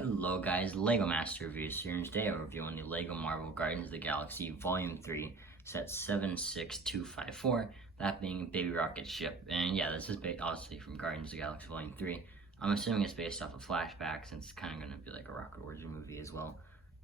Hello guys, Lego Master Reviews here, and today I'm reviewing the Lego Marvel Guardians of the Galaxy Volume 3, set 76254, that being Baby Rocket ship. And yeah, this is obviously from Guardians of the Galaxy Volume 3. I'm assuming it's based off a flashback, since it's kind of going to be like a Rocket Origin movie as well.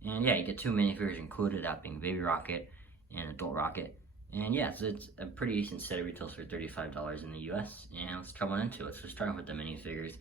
And yeah, you get two minifigures included, that being Baby Rocket and Adult Rocket. And yeah, so it's a pretty decent set. It retails for $35 in the US, and let's come on into it. So starting with the minifigures.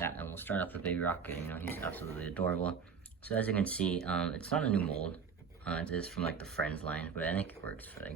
And we'll start off with Baby Rocket. You know, he's absolutely adorable. So as you can see, it's not a new mold. It is from like the Friends line, but I think it works. I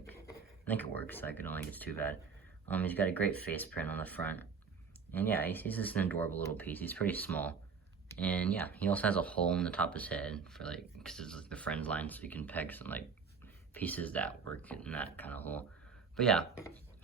think it works. I don't think it's too bad. He's got a great face print on the front, and yeah, he's just an adorable little piece. He's pretty small, and yeah, he also has a hole in the top of his head for like, because it's like the Friends line, so you can peg some like pieces that work in that kind of hole. But yeah,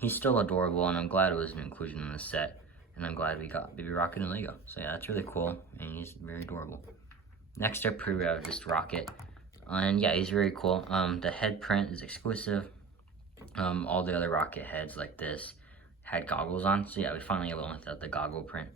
he's still adorable, and I'm glad it was an inclusion in the set. And I'm glad we got Baby Rocket and Lego. So yeah, that's really cool, and he's very adorable. Next up, we have just Rocket. And yeah, he's very cool. The head print is exclusive. All the other Rocket heads like this had goggles on. So yeah, we finally went without the goggle print.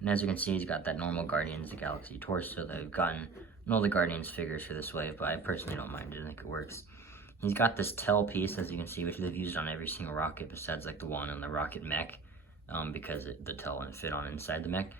And as you can see, he's got that normal Guardians of the Galaxy torso that we've gotten in all the Guardians figures for this wave, but I personally don't mind it. I think it works. He's got this tail piece, as you can see, which they've used on every single Rocket besides like the one on the Rocket mech. Because the tail wouldn't fit on inside the mech.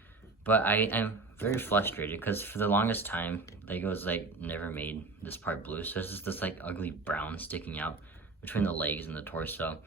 But I am very frustrated because for the longest time, Lego's like never made this part blue, so it's just this like ugly brown sticking out between the legs and the torso.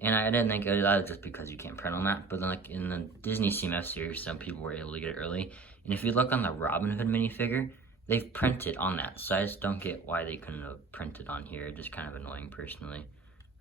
And I didn't think that was just because you can't print on that, but then like in the Disney CMF series, some people were able to get it early. And if you look on the Robin Hood minifigure, they've printed on that, so I just don't get why they couldn't have printed on here. It's just kind of annoying personally.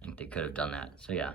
I think they could have done that, so yeah.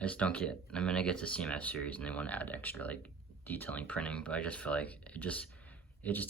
I just don't get, I mean, I get the CMF series and they want to add extra like detailing printing, but I just feel like it just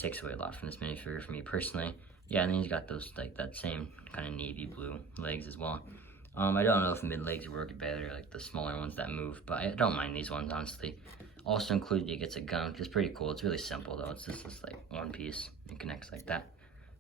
takes away a lot from this minifigure for me personally. Yeah, and then he's got those like that same kind of navy blue legs as well. I don't know if mid legs work better, like the smaller ones that move, but I don't mind these ones honestly. Also included, he gets a gun, which is pretty cool. It's really simple though. It's just this like one piece. It connects like that.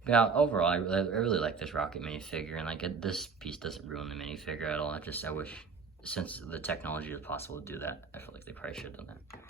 But yeah, overall, I really like this Rocket minifigure, and like this piece doesn't ruin the minifigure at all. I wish, since the technology is possible to do that, I feel like they probably should have done that.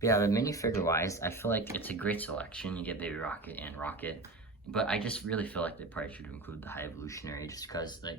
But yeah, the minifigure wise, I feel like it's a great selection. You get Baby Rocket and Rocket, but I just really feel like they probably should include the High Evolutionary, just because like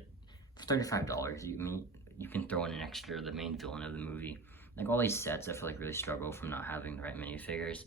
it's $35. You can throw in an extra, the main villain of the movie. Like all these sets, I feel like really struggle from not having the right minifigures.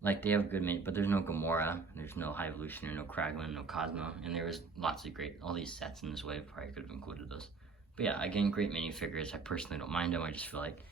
Like they have good but there's no Gamora, there's no High Evolutionary, no Kraglin, no Cosmo, and there was lots of great, all these sets in this wave probably could have included those. But yeah, again, great minifigures. I personally don't mind them. I just feel like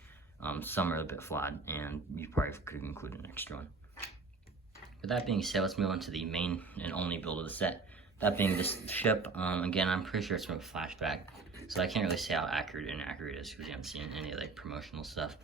some are a bit flawed, and you probably could include an extra one. With that being said, let's move on to the main and only build of the set. That being this ship. Again, I'm pretty sure it's from a flashback, so I can't really say how accurate or inaccurate it is because you haven't seen any like promotional stuff.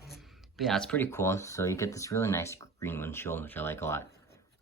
But yeah, it's pretty cool. So you get this really nice green windshield, which I like a lot.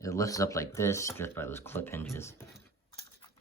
It lifts up like this, just by those clip hinges.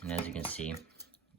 And as you can see,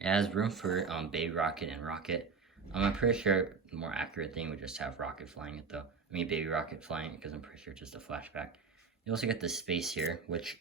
it has room for Baby Rocket and Rocket. I'm pretty sure the more accurate thing would just have Rocket flying it though. I mean Baby Rocket flying it, because I'm pretty sure it's just a flashback. You also get this space here, which,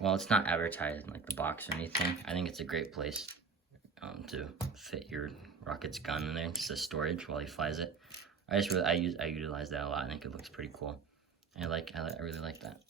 well, it's not advertised in like the box or anything. I think it's a great place to fit your Rocket's gun in there, just as storage while he flies it. I utilize that a lot. I think it looks pretty cool. I really like that.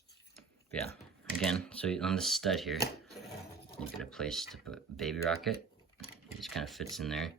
But yeah, again, so on this stud here, you get a place to put Baby Rocket. It just kind of fits in there.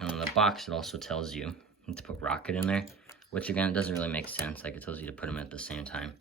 And on the box, it also tells you to put Rocket in there, which again, it doesn't really make sense. Like it tells you to put them at the same time,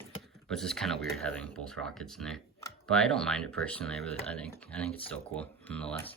but it's just kind of weird having both Rockets in there. But I don't mind it personally. I think it's still cool nonetheless.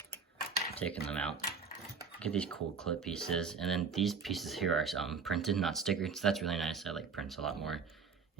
Taking them out, get these cool clip pieces, and then these pieces here are printed, not stickered. So that's really nice. I like prints a lot more.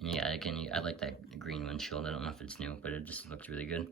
And yeah, again, I like that green windshield. I don't know if it's new, but it just looks really good.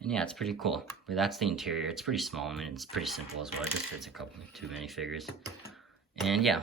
And yeah, it's pretty cool. But that's the interior. It's pretty small. I mean, it's pretty simple as well. It just fits two minifigures. And yeah.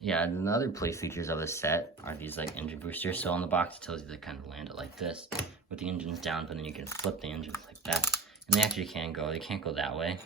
Yeah, and the other play features of the set are these like engine boosters. So on the box, it tells you to kind of land it like this with the engines down, but then you can flip the engines like that. And they actually can't go that way.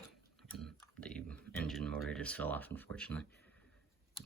And the engine motor just fell off, unfortunately.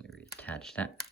Let me reattach that.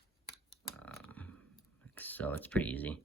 So it's pretty easy.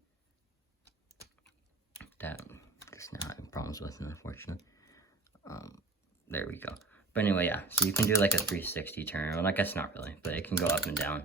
That just now having problems with it, unfortunately. There we go. But anyway, yeah, so you can do like a 360 turn. Well, I guess not really, but it can go up and down.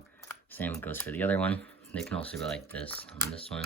Same goes for the other one. They can also go like this on this one.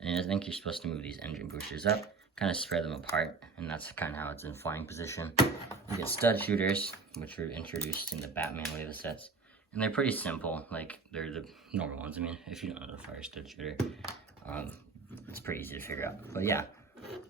And I think you're supposed to move these engine boosters up, kind of spread them apart, and that's kind of how it's in flying position. You get stud shooters, which were introduced in the Batman wave of sets. And they're pretty simple, like they're the normal ones. I mean, if you don't know how to fire a stud shooter, it's pretty easy to figure out. But yeah,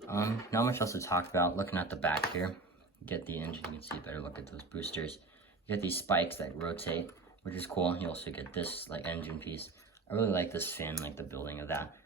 not much else to talk about. Looking at the back here, you get the engine, you can see a better look at those boosters. You get these spikes that rotate, which is cool. You also get this like engine piece. I really like this fin, like the building of that.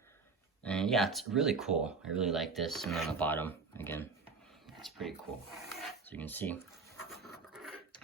And yeah, it's really cool. I really like this. And on the bottom, again, it's pretty cool. So you can see.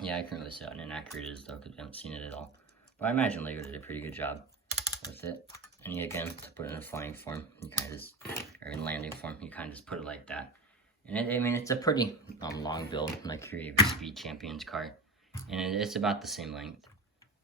Yeah, I can't really say how inaccurate it is though, because we haven't seen it at all. But I imagine LEGO did a pretty good job with it. And you, again, to put it in a flying form, you kind of just, or in landing form, you kind of just put it like that. And I mean, it's a pretty long build, like here you have a Speed Champions car. And it's about the same length.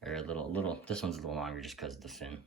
Or a little, this one's a little longer just because of the fin,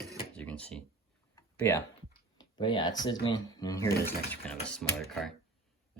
as you can see. But yeah, it's, I mean, and here it is next to kind of a smaller car,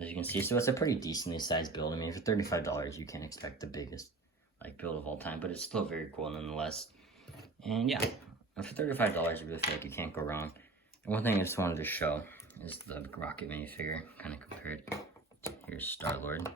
as you can see. So it's a pretty decently sized build. I mean, for $35, you can't expect the biggest, like, build of all time, but it's still very cool nonetheless. And yeah, for $35, I really feel like you can't go wrong. And one thing I just wanted to show is the Rocket minifigure, kind of compared. Here's Star-Lord.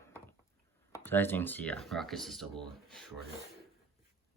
So as you can see, yeah, Rocket's just a little shorter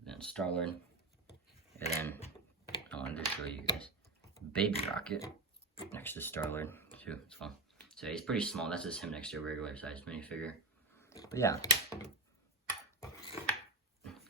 than Star-Lord. And then I wanted to show you guys Baby Rocket next to Star-Lord too. It's fun. So he's pretty small. That's just him next to a regular sized minifigure. But yeah.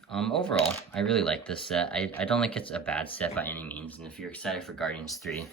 Overall, I really like this set. I don't think it's a bad set by any means. And if you're excited for Guardians 3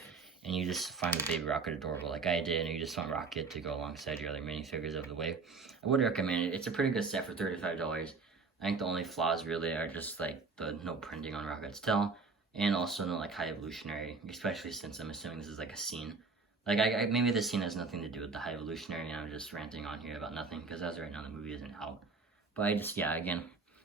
and you just find the Baby Rocket adorable like I did, and you just want Rocket to go alongside your other minifigures of the wave, I would recommend it. It's a pretty good set for $35. I think the only flaws really are just like the no printing on Rocket's tail, and also no like high evolutionary, especially since I'm assuming this is like a scene. Like maybe the scene has nothing to do with the high evolutionary, and I'm just ranting on here about nothing because as of right now the movie isn't out. But I just, yeah, again,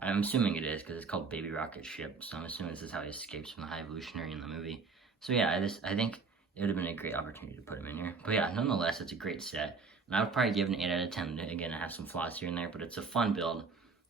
I'm assuming it is because it's called Baby Rocket Ship, so I'm assuming this is how he escapes from the high evolutionary in the movie. So yeah, I think it would have been a great opportunity to put him in here. But yeah, nonetheless, it's a great set, and I would probably give it an 8 out of 10. Again, I have some flaws here and there, but it's a fun build.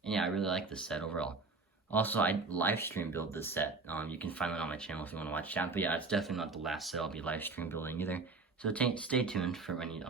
And yeah, I really like this set overall. Also, I live stream build this set. You can find that on my channel if you want to watch that. But yeah, it's definitely not the last set I'll be live stream building either. So stay tuned for any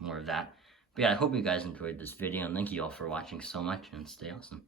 more of that. But yeah, I hope you guys enjoyed this video, and thank you all for watching so much, and stay awesome.